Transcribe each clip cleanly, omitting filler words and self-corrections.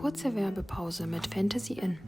kurze Werbepause mit Fantasy Inn.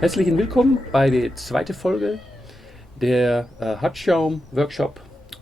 Herzlichen Willkommen bei der zweiten Folge der Hartschaum-Workshop.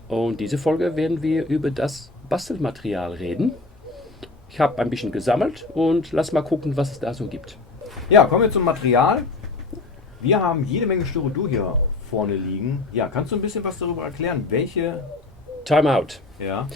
Und diese Folge werden wir über das Bastelmaterial reden. Ich habe ein bisschen gesammelt und lass mal gucken, was es da so gibt. Ja, kommen wir zum Material. Wir haben jede Menge Styrodur hier vorne liegen. Ja, kannst du ein bisschen was darüber erklären? Welche? Timeout. Ja,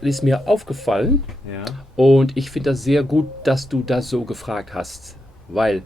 Ist mir aufgefallen ja, und ich finde das sehr gut, dass du das so gefragt hast, weil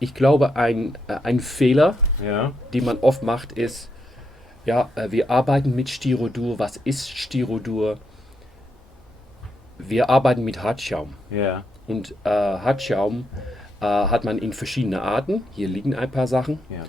ich glaube, ein Fehler, ja, den man oft macht, ist, ja, wir arbeiten mit Styrodur. Was ist Styrodur? Wir arbeiten mit Hartschaum. ja, Und Hartschaum hat man in verschiedenen Arten. Hier liegen ein paar Sachen. ja.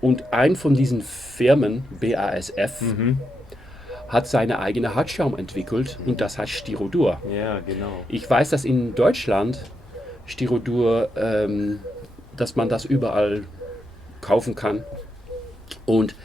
Und ein von diesen Firmen, BASF, hat seine eigene Hartschaum entwickelt und das heißt Styrodur. Ja, genau. Ich weiß, dass in Deutschland Styrodur, dass man das überall kaufen kann. Und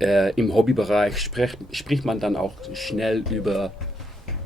im Hobbybereich spricht man dann auch schnell über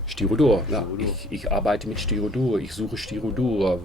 Styrodur. Ja, ich arbeite mit Styrodur, ich suche Styrodur.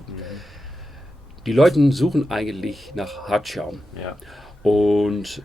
Die Leute suchen eigentlich nach Hartschaum. Ja, Und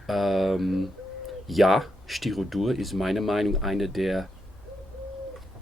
ja, Styrodur ist meiner Meinung nach eine der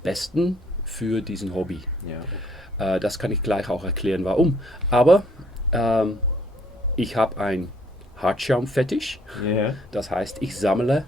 besten für diesen Hobby. ja, Das kann ich gleich auch erklären, warum. Aber ich habe ein Hartschaum-Fetisch. ja, Das heißt, ich sammle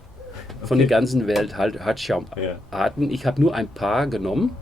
von der ganzen Welt halt Hartschaumarten. Ich habe nur ein paar genommen,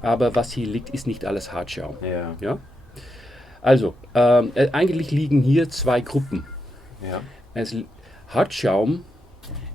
aber was hier liegt, ist nicht alles Hartschaum. ja, Ja? Also, eigentlich liegen hier zwei Gruppen. ja, Hartschaum,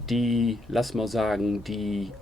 die, lass mal sagen, die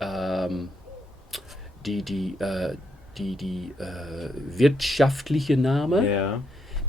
wirtschaftliche Name ja,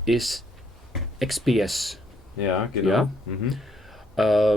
ist XPS. ja, genau. Ja?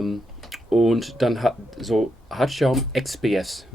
Und dann hat so Hartschaum XPS.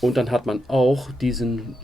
Und dann hat man auch diesen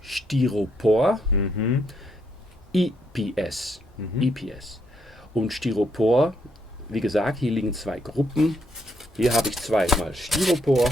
Styropor EPS. EPS. Und Styropor, wie gesagt, hier liegen zwei Gruppen. Hier habe ich zweimal Styropor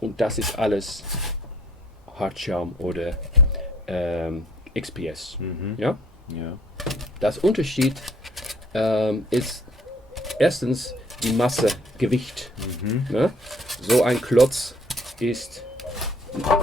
und das ist alles Hartschaum oder XPS. Ja? Ja, Das Unterschied ist erstens die Masse, Gewicht. Ne? So ein Klotz ist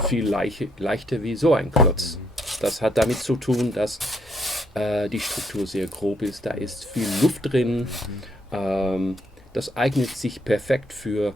viel leichter wie so ein Klotz. Das hat damit zu tun, dass die Struktur sehr grob ist. Da ist viel Luft drin. Das eignet sich perfekt für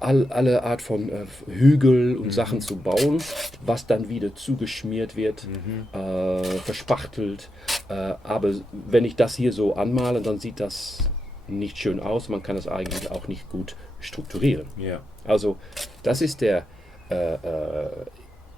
alle Art von Hügel und Sachen zu bauen, was dann wieder zugeschmiert wird, verspachtelt. Aber wenn ich das hier so anmale, dann sieht das nicht schön aus. Man kann das eigentlich auch nicht gut strukturieren. ja, Also das ist der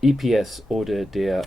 EPS oder der,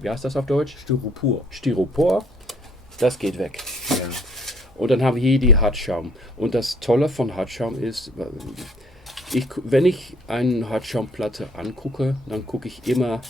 wie heißt das auf Deutsch? Styropor. Styropor. Das geht weg. Ja, Und dann haben wir hier die Hartschaum. Und das Tolle von Hartschaum ist, wenn ich eine Hartschaumplatte angucke, dann gucke ich immer,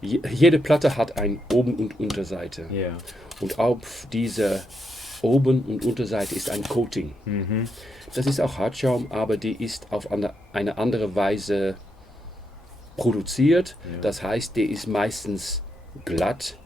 jede Platte hat ein Oben- und Unterseite. ja, Und auf dieser Oben- und Unterseite ist ein Coating. Das ist auch Hartschaum, aber die ist auf eine andere Weise produziert. Ja. Das heißt, der ist meistens glatt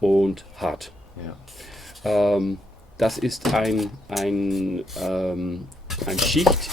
und hart. ja, Das ist eine Schicht,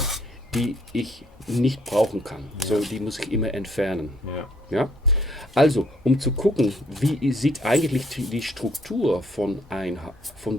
die ich nicht brauchen kann. So, die muss ich immer entfernen. ja, Ja? Also, um zu gucken, wie sieht eigentlich die Struktur von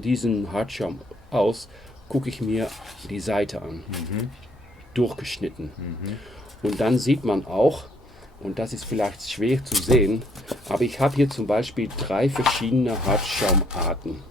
diesem Hartschaum aus, gucke ich mir die Seite an, durchgeschnitten. Und dann sieht man auch, und das ist vielleicht schwer zu sehen, aber ich habe hier zum Beispiel 3 verschiedene Hartschaumarten.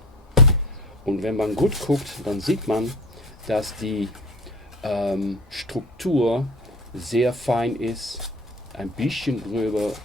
Und wenn man gut guckt, dann sieht man, dass die Struktur sehr fein ist ein bisschen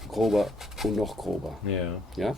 grober und noch grober. Ja. Ja?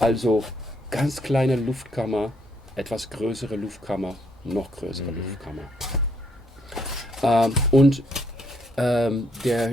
Also ganz kleine Luftkammer, etwas größere Luftkammer, noch größere Luftkammer. Der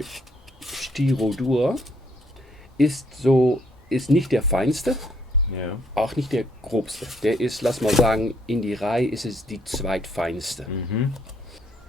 Styrodur ist nicht der feinste, Ja. auch nicht der grobste. Der ist, lass mal sagen, in die Reihe ist es die zweitfeinste.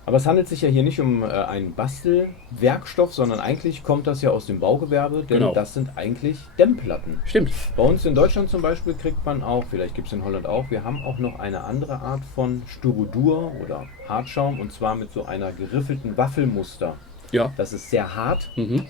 Aber es handelt sich ja hier nicht um einen Bastelwerkstoff, sondern eigentlich kommt das ja aus dem Baugewerbe, denn Genau. das sind eigentlich Dämmplatten. Stimmt. Bei uns in Deutschland zum Beispiel kriegt man auch, vielleicht gibt es in Holland auch, wir haben auch noch eine andere Art von Styrodur oder Hartschaum, und zwar mit so einer geriffelten Waffelmuster. Ja. Das ist sehr hart Mhm.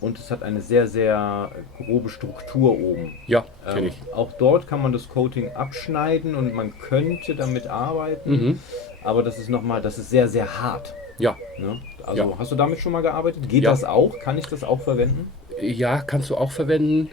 und es hat eine sehr, sehr grobe Struktur oben. Ja, kenne ich. Auch dort kann man das Coating abschneiden und man könnte damit arbeiten, Mhm. aber das ist sehr, sehr hart. Ja. Ne? Also Ja. hast du damit schon mal gearbeitet? Geht Ja. das auch? Kann ich das auch verwenden? Ja, kannst du auch verwenden.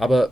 Aber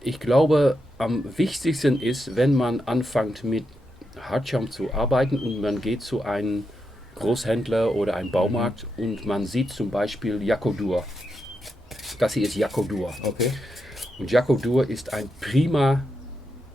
ich glaube, am wichtigsten ist, wenn man anfängt mit Hartschaum zu arbeiten und man geht zu einem Großhändler oder einem Baumarkt und man sieht zum Beispiel Yakodur. Das hier ist Yakodur. Okay. Und Yakodur ist ein prima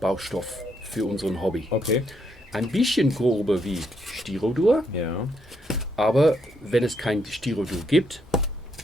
Baustoff für unseren Hobby. Okay. Ein bisschen grober wie Styrodur, Ja. aber wenn es kein Styrodur gibt,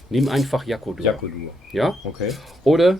nimm einfach Yakodur. Yakodur. Ja? Okay. Oder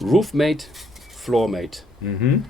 Roofmate, Floormate. Mhm.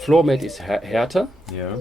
Floormate ist härter, Ja.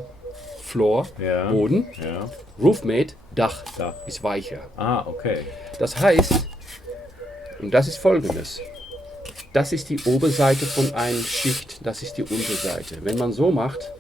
Floor, Ja. Boden. Ja. Roofmate, Dach, Dach. ist weicher. Ah, okay. Das heißt, und das ist folgendes, das ist die Oberseite von einer Schicht, das ist die Unterseite. Wenn man so macht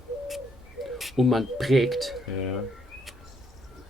und man prägt, Ja.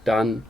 dann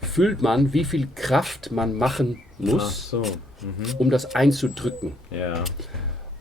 fühlt man, wie viel Kraft man machen Ach muss, so. um das einzudrücken. Ja.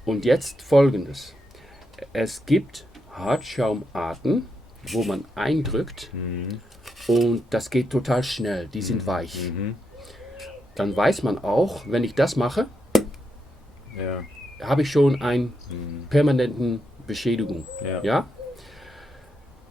Und jetzt folgendes. Es gibt Hartschaumarten, wo man eindrückt und das geht total schnell. Die sind weich. Dann weiß man auch, wenn ich das mache, Ja. habe ich schon eine permanenten Beschädigung. Ja. Ja?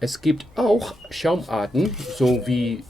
Es gibt auch Schaumarten, so wie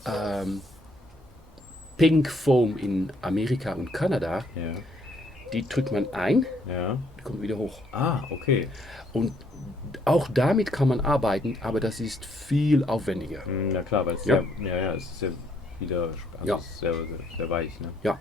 Pink Foam in Amerika und Kanada. Ja. Die drückt man ein, Ja. die kommt wieder hoch. Ah, okay. Und auch damit kann man arbeiten, aber das ist viel aufwendiger. Na klar, weil es Ja. es ist ja wieder Ja. es ist sehr, sehr, sehr weich. Ne? Ja.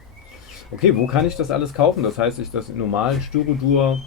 Okay, wo kann ich das alles kaufen? Das heißt, das normale Styrodur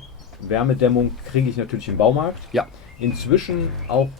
Wärmedämmung kriege ich natürlich im Baumarkt. Ja. Inzwischen auch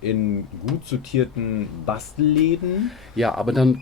in gut sortierten Bastelläden. Ja, aber dann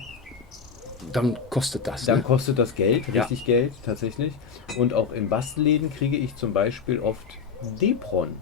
kostet das. Dann Ne? kostet das Geld, Ja. richtig Geld, tatsächlich. Und auch in Bastelläden kriege ich zum Beispiel oft Depron.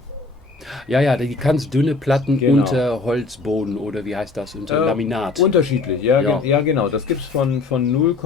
Ja, die ganz dünne Platten Genau. unter Holzboden oder wie heißt das, unter Laminat. Unterschiedlich, ja, Ja. ja genau. Das gibt es von 0,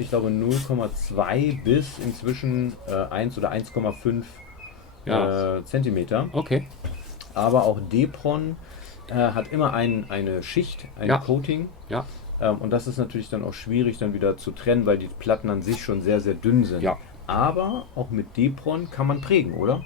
ich glaube 0,2 bis inzwischen 1 oder 1,5 Ja. Zentimeter. Okay. Aber auch Depron hat immer eine Schicht, ein Ja. Coating. Ja. Und das ist natürlich dann auch schwierig dann wieder zu trennen, weil die Platten an sich schon sehr, sehr dünn sind. Ja. Aber auch mit Depron kann man prägen, oder?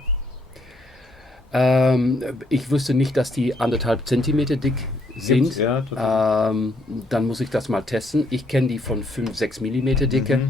Ich wusste nicht, dass die 1,5 Zentimeter dick sind. Gibt's, ja, tatsächlich. Dann muss ich das mal testen. Ich kenne die von 5, 6 Millimeter Dicke.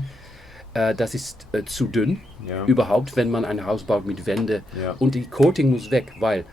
Das ist zu dünn. Ja. Überhaupt, wenn man ein Haus baut mit Wände. Ja. Und die Coating muss weg, weil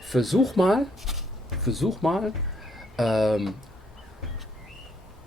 versuch mal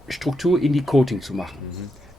Struktur in die Coating zu machen.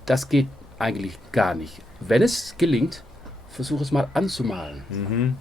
Das geht eigentlich gar nicht. Wenn es gelingt, versuch es mal anzumalen.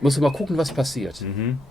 Musst du mal gucken, was passiert.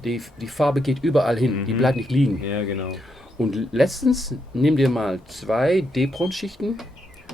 Die Farbe geht überall hin, die bleibt nicht liegen. Ja, genau. Und letztens nimm dir mal 2 Depron-Schichten,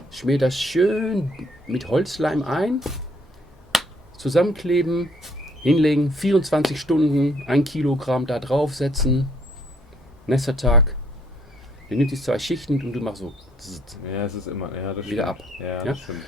schmier das schön mit Holzleim ein, zusammenkleben, hinlegen, 24 Stunden, 1 Kilogramm da draufsetzen, nächster Tag, du nimmst die 2 Schichten und du machst so Ja, es ist immer, ja, das wieder stimmt. ab. Ja, Ja? das stimmt.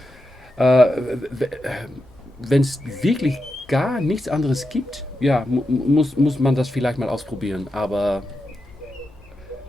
Wenn es wirklich gar nichts anderes gibt, ja, muss man das vielleicht mal ausprobieren, aber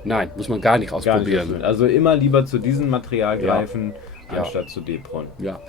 nein, muss man gar nicht Gar nicht ausprobieren. ausprobieren. Also immer lieber zu diesem Material Ja. greifen, Ja. anstatt zu Depron. Ja.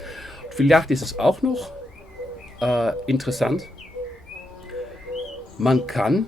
Vielleicht ist es auch noch interessant, man kann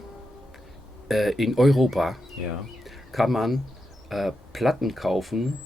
in Europa Ja. kann man Platten kaufen,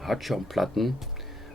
Hartschaumplatten,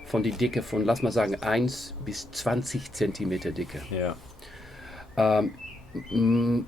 von die Dicke von, lass mal sagen, 1 bis 20 Zentimeter Dicke. Ja.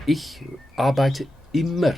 Ich arbeite immer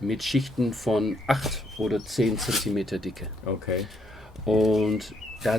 mit Schichten von 8 oder 10 Zentimeter Dicke. Okay. Und da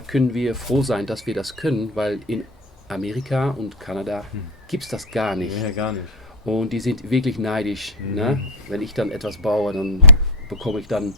können wir froh sein, dass wir das können, weil in Amerika und Kanada gibt es das gar nicht. Ja, gar nicht. Und die sind wirklich neidisch. Ne? Wenn ich dann etwas baue, dann bekomme ich dann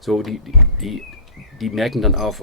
so, die merken dann auf,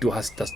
du hast das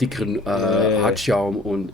dickeren Hartschaum und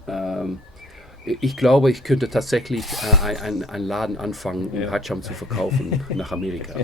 ich glaube, ich könnte tatsächlich einen Laden anfangen, um Hartschaum zu verkaufen nach Amerika.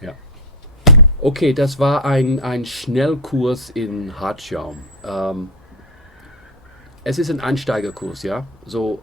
Ja. Okay, das war ein Schnellkurs in Hartschaum. Es ist ein Einsteigerkurs, ja. So,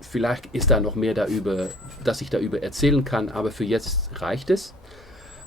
vielleicht ist da noch mehr darüber, dass ich darüber erzählen kann, aber für jetzt reicht es.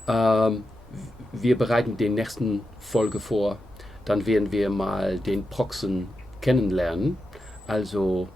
Wir bereiten den nächsten Folge vor. Dann werden wir mal den Proxen kennenlernen. Also,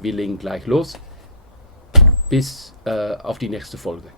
wir legen gleich los. Bis auf die nächste Folge.